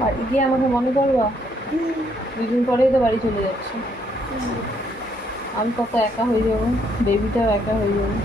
বাড়ি গিয়ে আমাকে মনে করবা? দুদিন পরেই তো বাড়ি চলে যাচ্ছে। আমি কত একা হয়ে যাবো, বেবিটাও একা হয়ে যাবে।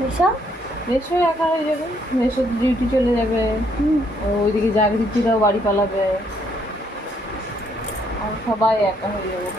মেশো মেসো একা হয়ে যাবে, মেসো ডিউটি চলে যাবে, ওইদিকে জাগৃতিরাও বাড়ি পালাবে, আর সবাই একা হয়ে যাবে।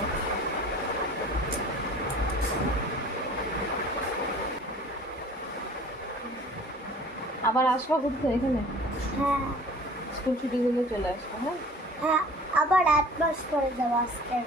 আবার আসবা ঘুরতে এখানে? হ্যাঁ স্কুল ছুটি দিলে চলে আসবো। হ্যাঁ, হ্যাঁ, আবার 1 মাস পরে যাবো। আজকে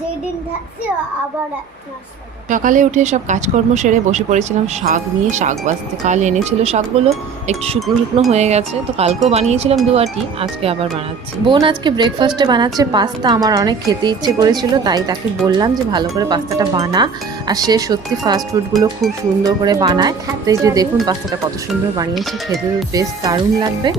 যেই দিন থাকছি আবার 1 মাস পরে। সকালে উঠে সব কাজকর্ম সেরে বসে পড়েছিলাম শাক নিয়ে, শাক বাছতে। কাল এনেছিল শাকগুলো, একটু শুকনো শুকনো হয়ে গেছে, তো কালকেও বানিয়েছিলাম দুয়াটি, আজকে আবার বানাচ্ছি। বোন আজকে ব্রেকফাস্টে বানাচ্ছে পাস্তা। আমার অনেক খেতে ইচ্ছে করেছিল, তাই তাকে বললাম যে ভালো করে পাস্তাটা বানা। আর সে সত্যি ফাস্ট ফুডগুলো খুব সুন্দর করে বানায়। তো এই যে দেখুন পাস্তাটা কত সুন্দর বানিয়েছে, খেতে বেশ দারুণ লাগবে।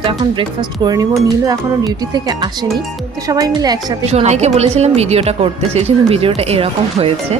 তো এখন ব্রেকফাস্ট করে নিব। নীলও এখনও ডিউটি থেকে আসেনি, তো সবাই মিলে একসাথে। সোনাইকে বলেছিলাম ভিডিওটা করতে, সেই জন্য ভিডিওটা এরকম হয়েছে।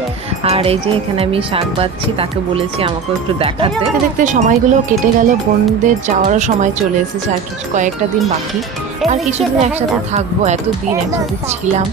আর এই যে এখানে আমি শাক বাচ্ছি, তাকে বলেছি আমাকেও একটু দেখাতে। দেখতে দেখতে সময়গুলো কেটে গেল, বোনদের যাওয়ারও সময় চলে এসেছে। আর কিছু কয়েকটা দিন বাকি, আর কিছুদিন একসাথে থাকবো। এত দিন একসাথে ছিলাম,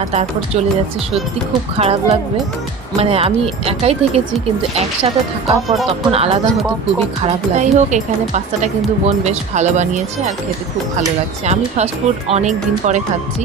আর তারপর চলে যাচ্ছে। সত্যি খুব খারাপ লাগবে। মানে আমি একাই থেকেছি, কিন্তু একসাথে থাকার পর তখন আলাদা হতে খুবই খারাপ লাগে। যাই হোক, এখানে পাস্তাটা কিন্তু বোন বেশ ভালো বানিয়েছে, আর খেতে খুব ভালো লাগছে। আমি ফাস্টফুড অনেক দিন পরে খাচ্ছি,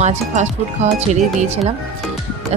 মাঝে ফাস্টফুড খাওয়া ছেড়ে দিয়েছিলাম।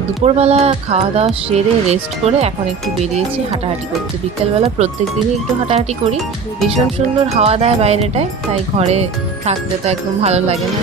দুপুরবেলা খাওয়া দাওয়া সেরে রেস্ট করে এখন একটু বেরিয়েছি হাঁটাহাঁটি করতে। বিকালবেলা প্রত্যেক দিনই একটু হাঁটাহাঁটি করি। ভীষণ সুন্দর হাওয়া দেয় বাইরেটায়, তাই ঘরে থাকতে তো একদম ভালো লাগে না।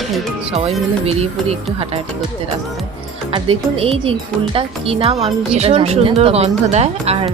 সবাই মিলে বেরিয়ে পড়ি একটু হাঁটাহাঁটি করতে রাস্তায়। আর দেখুন এই যে ফুলটা কি নাম আমি ভীষণ সুন্দর গন্ধ দেয়, আর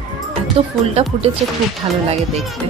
এত ফুলটা ফুটেছে, খুব ভালো লাগে দেখতে।